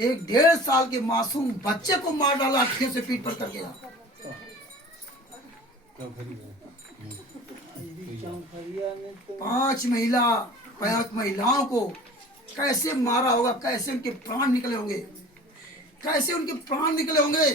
एक 1.5 साल के मासूम बच्चे को मार डाला, लाठियों से पीठ पर करके। 5 महिलाओं को कैसे मारा होगा, कैसे उनके प्राण निकले होंगे, कैसे उनके प्राण निकले होंगे।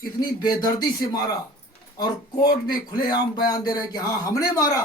कितनी बेदर्दी से मारा और कोर्ट में खुलेआम बयान दे रहे कि हाँ हमने मारा,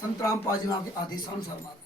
संत रामपाल जी के आदेशानुसार मारा।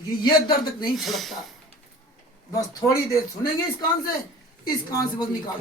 ये दर्द नहीं छलकता। बस थोड़ी देर सुनेंगे इस कान से, इस कान से बस निकाल।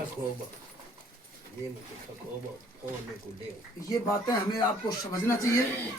ये बातें हमें आपको समझना चाहिए।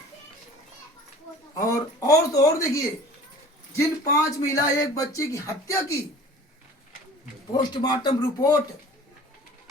और तो और देखिए, जिन 5 महिला एक बच्चे की हत्या की, पोस्टमार्टम रिपोर्ट,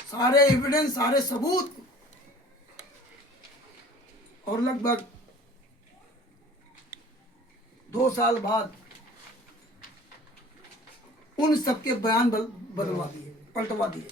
सारे एविडेंस, सारे सबूत, और लगभग 2 साल बाद उन सबके बयान बदलवा दिए, पलटवा दिए,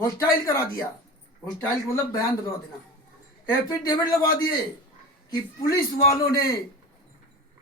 हॉस्टाइल करा दिया। हॉस्टाइल मतलब बयान बदलवा देना। एफिडेविट लगवा दिए कि पुलिस वालों ने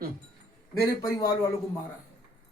मेरे परिवार वालों को मारा,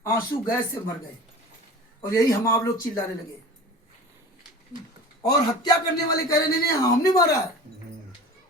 आंसू गैस से मर गए। और यही हम आप लोग चिल्लाने लगे। और हत्या करने वाले कह रहे नहीं हमने मारा है।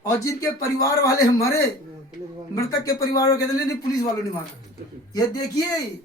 और जिनके परिवार वाले मरे, मृतक के परिवार वाले कहते नहीं पुलिस वालों ने मारा। ये देखिए,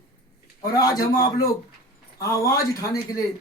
और आज हम आप लोग आवाज उठाने के लिए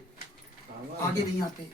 आगे नहीं आते।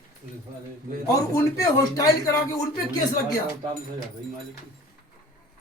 और उनपे हॉस्टाइल करा के उनपे केस लग गया।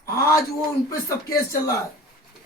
आज वो उनपे सब केस चल रहा है।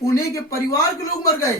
उन्हीं के परिवार के लोग मर गए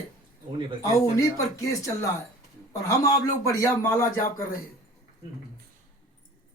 और उन्हीं पर केस चल रहा है। और हम आप लोग बढ़िया माला जाप कर रहे हैं,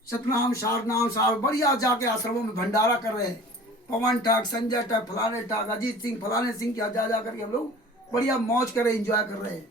सतनाम शारनाम साहब बढ़िया जाके आश्रमों में भंडारा कर रहे हैं। पवन ठाक, संजय ठाक, फलाने ठाक, अजीत सिंह, फलाने सिंह के जा करके हम लोग बढ़िया मौज कर रहे हैं, एंजॉय कर रहे हैं।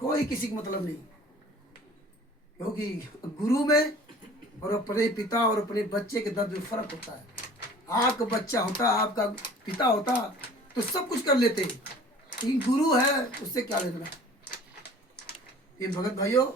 कोई किसी को मतलब नहीं, क्योंकि गुरु में और अपने पिता और अपने बच्चे के दर्द में फर्क होता है। आपका बच्चा होता, आपका पिता होता तो सब कुछ कर लेते, लेकिन गुरु है उससे क्या लेना। ये भगत भाइयों,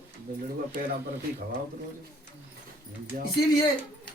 इसीलिए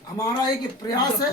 हमारा एक प्रयास है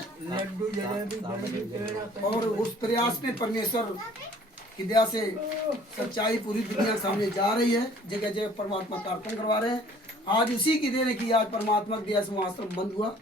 और उस प्रयास में परमेश्वर की दया से सच्चाई पूरी दुनिया के सामने जा रही है। जगह जगह परमात्मा कार्यक्रम करवा रहे हैं। आज उसी की देन की आज परमात्मा की दया से वो आश्रम बंद हुआ।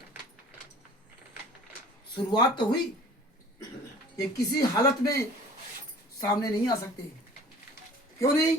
शुरुआत तो हुई, ये किसी हालत में सामने नहीं आ सकते। क्यों नहीं?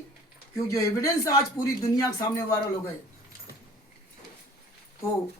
क्योंकि जो एविडेंस आज पूरी दुनिया के सामने वायरल हो गए, तो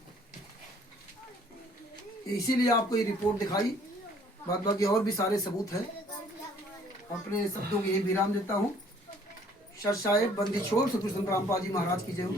इसीलिए आपको ये रिपोर्ट दिखाई। बाद बाकी और भी सारे सबूत हैं। अपने शब्दों के यही विराम देता हूँ। सर साहेब बंदी छोड़ श्री कृष्ण रामपाल जी महाराज की जय हो।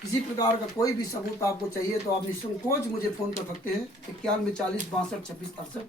किसी प्रकार का कोई भी सबूत आपको चाहिए तो आप निसंकोच मुझे फ़ोन कर सकते हैं 91 40 62 26 68।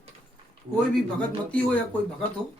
कोई भी भगत मती हो या कोई भगत हो,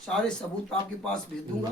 सारे सबूत आपके पास भेज दूंगा।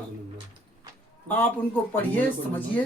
आप उनको पढ़िए, समझिए,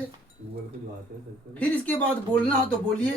फिर इसके बाद बोलना हो तो बोलिए,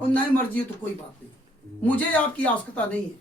और नहीं मर्जी हो तो कोई बात नहीं। मुझे आपकी आवश्यकता नहीं है,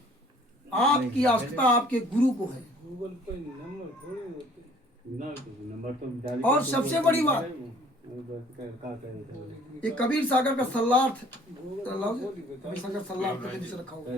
आपकी आवश्यकता आपके गुरु को है। और सबसे बड़ी बात, ये कबीर सागर का सल्लार्थ, कबीर सागर सल्लार्थ का नीचे रखा हुआ है।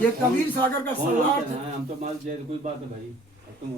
ये कबीर सागर का सल्लार्थ, हम तो मान जाए कोई बात है भाई, तुम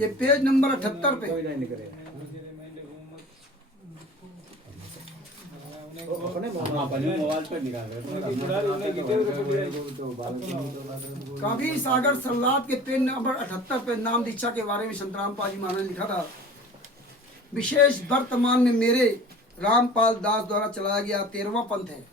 ये पेज नंबर 78 पे। मोबाइल पर निकाल कबीर सागर सल्लात के पेज नंबर 78 पे नाम दीक्षा के बारे में संत रामपाल जी महाराज ने लिखा था। विशेष वर्तमान में मेरे रामपाल दास द्वारा चलाया गया 13वां पंथ है।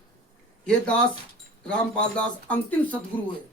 ये दास रामपाल दास अंतिम सदगुरु है।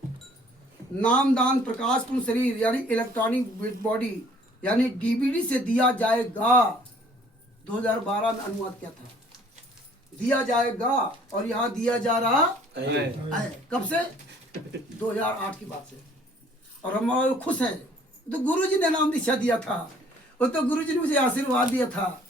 नामदान प्रकाशपूर्ण शरीर यानी इलेक्ट्रॉनिक बॉडी यानी डीवीडी से दिया जाएगा। 2012 में अनुवाद किया था, दिया जाएगा, और यहाँ दिया जा रहा है। कब से? 2008 की बात से। और हम लोग खुश हैं। तो गुरु जी ने नाम दीक्षा दिया था, वो तो गुरु जी ने मुझे आशीर्वाद दिया था।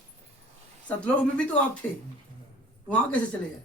सतलोक में भी तो आप थे, वहाँ कैसे चले गए?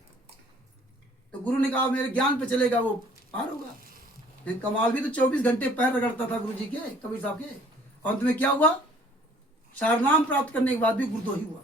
तो गुरु ने कहा मेरे ज्ञान पे चलेगा वो पार होगा। लेकिन कमाल भी तो 24 घंटे पैर रगड़ता था गुरु जी के, कबीर साहब के। और तुम्हें क्या हुआ? शारनाम प्राप्त करने के बाद भी गुरुद्रोही हुआ।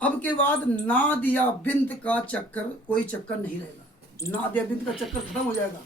अब के बाद ना दिया बिंद का चक्कर, कोई चक्कर नहीं रहेगा। ना दिया बिंद का चक्कर खत्म हो जाएगा।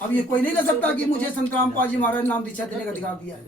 अब ये कोई नहीं कह सकता कि मुझे संत रामपाल जी महाराज नाम दीक्षा देने का अधिकार दिया है।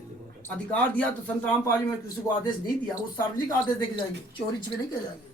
अधिकार दिया तो संत रामपाल जी महाराज किसी को आदेश नहीं दिया, वो सार्वजनिक आदेश देके जाएंगे, चोरी छिपे नहीं कर जाएंगे।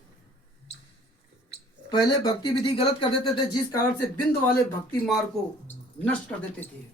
पहले भक्ति विधि गलत कर देते थे, जिस कारण से बिंद वाले भक्ति मार्ग को नष्ट कर देते थे।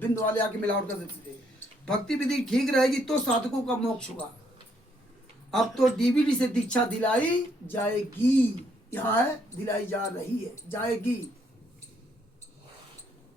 बिंद वाले आके मिलावट कर देते थे। भक्ति विधि ठीक रहेगी तो साधकों का मोक्ष होगा। अब तो डीवीडी से दीक्षा दिलाई जाएगी, यहाँ है दिलाई जा रही है, जाएगी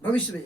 भविष्य में।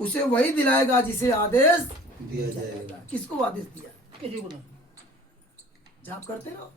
उसे वही दिलाएगा जिसे आदेश दिया जाएगा। किसको आदेश दिया? किसी को नहीं। जाप करते रहो,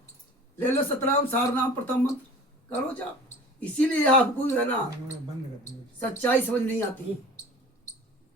ले लो सतराम सारनाम प्रथम मंत्र, करो जाप। इसीलिए आपको है ना सच्चाई समझ नहीं आती।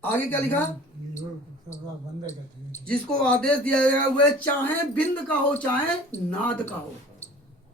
आगे क्या लिखा? जिसको आदेश दिया जाएगा वह चाहे बिंद का हो चाहे नाद का हो।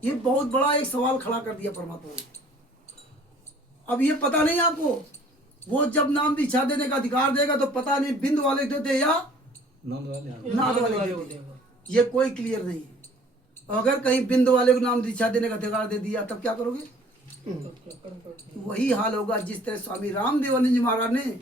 ये बहुत बड़ा एक सवाल खड़ा कर दिया परमात्मा ने। अब ये पता नहीं आपको, वो जब नाम दीक्षा देने का अधिकार देगा तो पता नहीं बिंद वाले देते या नाद वाले देते, ये कोई क्लियर नहीं है। अगर कहीं बिंद वाले को नाम दीक्षा देने का अधिकार दे दिया तब क्या करोगे? वही हाल होगा जिस तरह स्वामी रामदेवानंद जी महाराज ने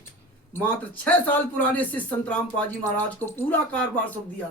मात्र 6 साल पुराने शिष्य संत रामपाल जी महाराज को पूरा कारभार सौंप दिया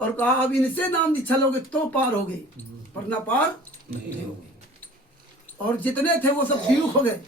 और कहा अब इनसे नाम दीक्षा लोगे तो पार होगे, वरना पार नहीं होगे। और जितने थे वो सब विमुख हो गए।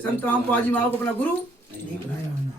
संत रामपाल जी महाराज को अपना गुरु नहीं बनाया।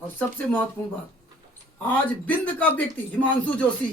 और सबसे महत्वपूर्ण बात, आज बिंद का व्यक्ति हिमांशु जोशी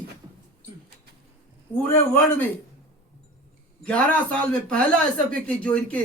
पूरे वर्ल्ड में 11 साल में पहला ऐसा व्यक्ति जो इनके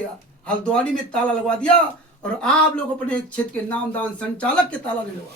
हल्द्वानी में ताला लगवा दिया और आप लोग अपने क्षेत्र के नामदान संचालक के ताला नहीं लगवा।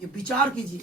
ये विचार कीजिए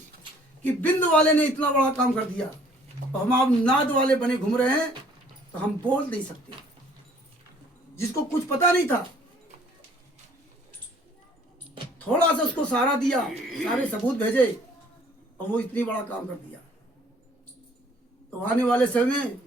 कि बिंद वाले ने इतना बड़ा काम कर दिया और हम आप नाद वाले बने घूम रहे हैं, तो हम बोल नहीं सकते। जिसको कुछ पता नहीं था, थोड़ा सा उसको सहारा दिया, सारे सबूत भेजे और वो इतनी बड़ा काम कर दिया। तो आने वाले समय में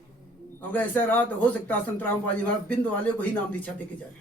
अगर ऐसा रहा तो हो सकता है संत रामपाल जी महाराज बिंद वाले को ही नाम दीक्षा देके जाए।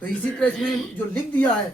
तो इसी तरह इसमें जो लिख दिया है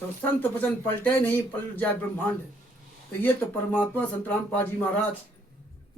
तो संत वचन पलटे नहीं पलट जाए ब्रह्मांड। तो ये तो परमात्मा संत रामपाल जी महाराज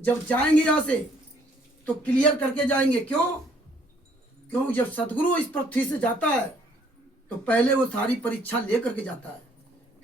जब जाएंगे यहाँ से तो क्लियर करके जाएंगे। क्यों? क्योंकि जब सदगुरु इस पृथ्वी से जाता है तो पहले वो सारी परीक्षा लेकर के जाता है।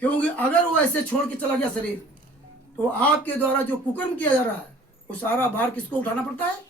क्योंकि अगर वो ऐसे छोड़ के चला गया शरीर तो आपके द्वारा जो कुकर्म किया जा रहा है वो सारा भार किसको उठाना पड़ता है?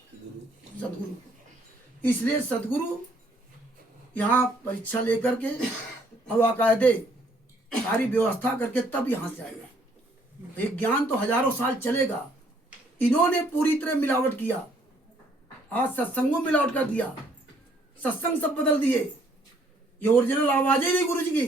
सदगुरु। इसलिए सदगुरु यहाँ परीक्षा लेकर के और बाकायदे सारी व्यवस्था करके तब यहाँ से जाएगा। ये ज्ञान तो हजारों साल चलेगा। इन्होंने पूरी तरह मिलावट किया। आज सत्संगों में मिलावट कर दिया, सत्संग सब बदल दिए। ये ओरिजिनल आवाजें नहीं गुरु जी की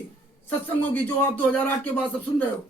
सत्संगों की, जो आप 2008 के बाद सब सुन रहे हो।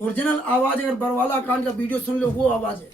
ओरिजिनल आवाज अगर बरवाला कांड का वीडियो सुन लो, वो आवाज है।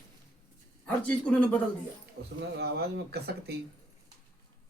हर चीज को उन्होंने बदल दिया। उसमें आवाज में कसक थी,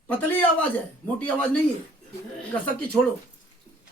पतली आवाज है, मोटी आवाज नहीं है। कसक की छोड़ो,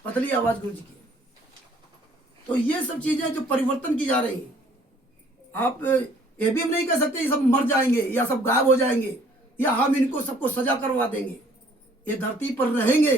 पतली आवाज गुरु जी की है। तो ये सब चीजें जो परिवर्तन की जा रही है, आप ये भी हम नहीं कह सकते ये सब मर जाएंगे या सब गायब हो जाएंगे या हम इनको सबको सजा करवा देंगे। ये धरती पर रहेंगे।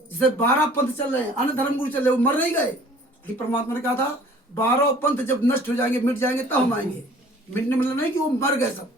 जैसे 12 पंथ चल रहे हैं, अन्य धर्म गुरु चल रहे, वो मर नहीं गए। लेकिन परमात्मा ने कहा था 12 पंथ जब नष्ट हो जाएंगे, मिट जाएंगे, तब हम आएंगे। मिटने मतलब नहीं कि वो मर गए सब,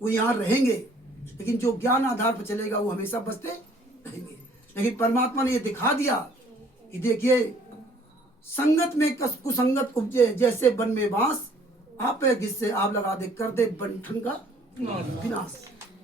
वो यहाँ रहेंगे। लेकिन जो ज्ञान आधार पर चलेगा वो हमेशा बचते रहेंगे। लेकिन परमात्मा ने ये दिखा दिया कि देखिए, संगत में कुसंगत उपजे, जैसे वन में बांस, आप जिससे आप लगा दे, कर दे बंठन का विनाश।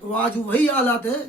तो आज वही हालात है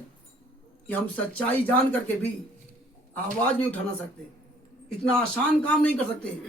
कि हम सच्चाई जान करके भी आवाज नहीं उठाना सकते, इतना आसान काम नहीं कर सकते।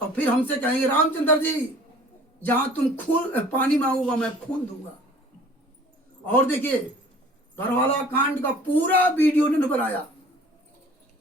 और फिर हमसे कहेंगे रामचंद्र जी, जहां तुम खून पानी मांगोगा मैं खून दूंगा। और देखिए, बरवाला कांड का पूरा वीडियो ने बनाया,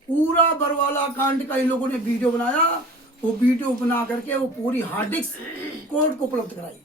पूरा बरवाला कांड का इन लोगों ने वीडियो बनाया। वो वीडियो बना करके वो पूरी हार्ड डिस्क कोर्ट को उपलब्ध कराई।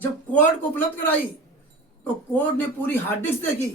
जब कोर्ट को उपलब्ध कराई तो कोर्ट ने पूरी हार्ड डिस्क देखी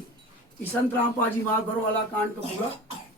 कि संत रामपाल जी महाराज बरवाला कांड का पूरा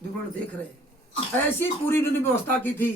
विवरण देख रहे हैं। ऐसी पूरी उन्होंने व्यवस्था की थी।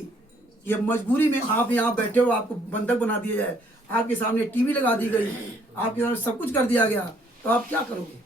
ये मजबूरी में आप यहाँ बैठे हो, आपको बंधक बना दिया जाए, आपके सामने टीवी लगा दी गई, आपके सामने सब कुछ कर दिया गया, तो आप क्या करोगे?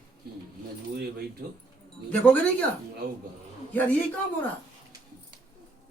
मजबूरी बैठो, देखोगे नहीं क्या आऊगा। यार यही काम हो रहा।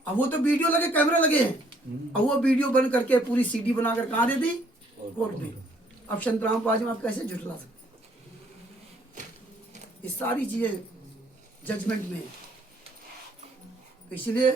अब वो तो वीडियो लगे, कैमरे लगे हैं, अब वो वीडियो बन करके पूरी सीडी बनाकर कहाँ दे दी? कोर्ट में। अब संत रामपाल जी आप कैसे झुठला सकते? ये सारी चीजें जजमेंट में। तो इसलिए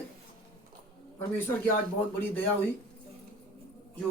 परमेश्वर की आज बहुत बड़ी दया हुई, जो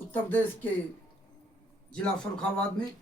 उत्तर प्रदेश के जिला फर्रुखाबाद में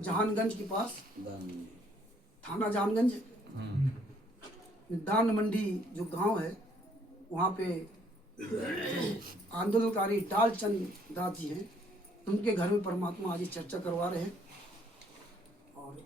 जहानगंज के पास, थाना जहानगंज, दान मंडी जो गांव है, वहाँ पे जो आंदोलनकारी डालचंद दास जी हैं, उनके घर में परमात्मा आज चर्चा करवा रहे हैं। और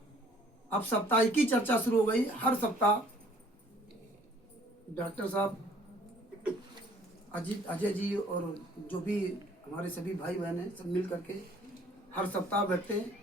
अब साप्ताहिक की चर्चा शुरू हो गई। हर सप्ताह डॉक्टर साहब, अजय जी और जो भी हमारे सभी भाई बहन हैं, सब मिल करके हर सप्ताह बैठते हैं।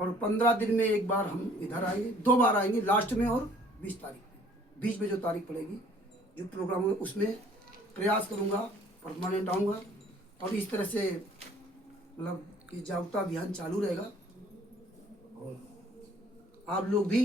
और 15 दिन में एक बार हम इधर आएंगे, 2 बार आएंगे, लास्ट में और 20 तारीख में। बीच में जो तारीख पड़ेगी, जो प्रोग्राम है, उसमें प्रयास करूंगा, परमानेंट आऊँगा। और इस तरह से मतलब कि जागरूकता अभियान चालू रहेगा। और आप लोग भी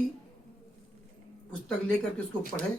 पुस्तक लेकर के उसको पढ़ें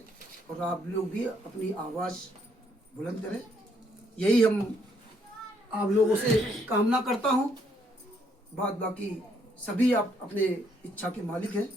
और आप लोग भी अपनी आवाज़ बुलंद करें। यही हम आप लोगों से कामना करता हूँ। बात बाकी सभी आप अपने इच्छा के मालिक हैं,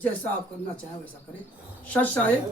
जैसा आप करना चाहें वैसा करें। सच साहेब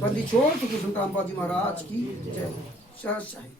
बंदी छोड़ तो कृष्ण रामपाल जी महाराज की जय। सच साहेब।